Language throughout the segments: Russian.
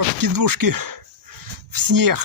подкидушки в снег.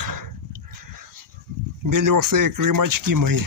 Белесые крымачки мои.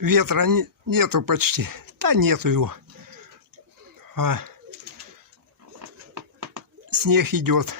Ветра нету почти. Да нету его. А снег идет.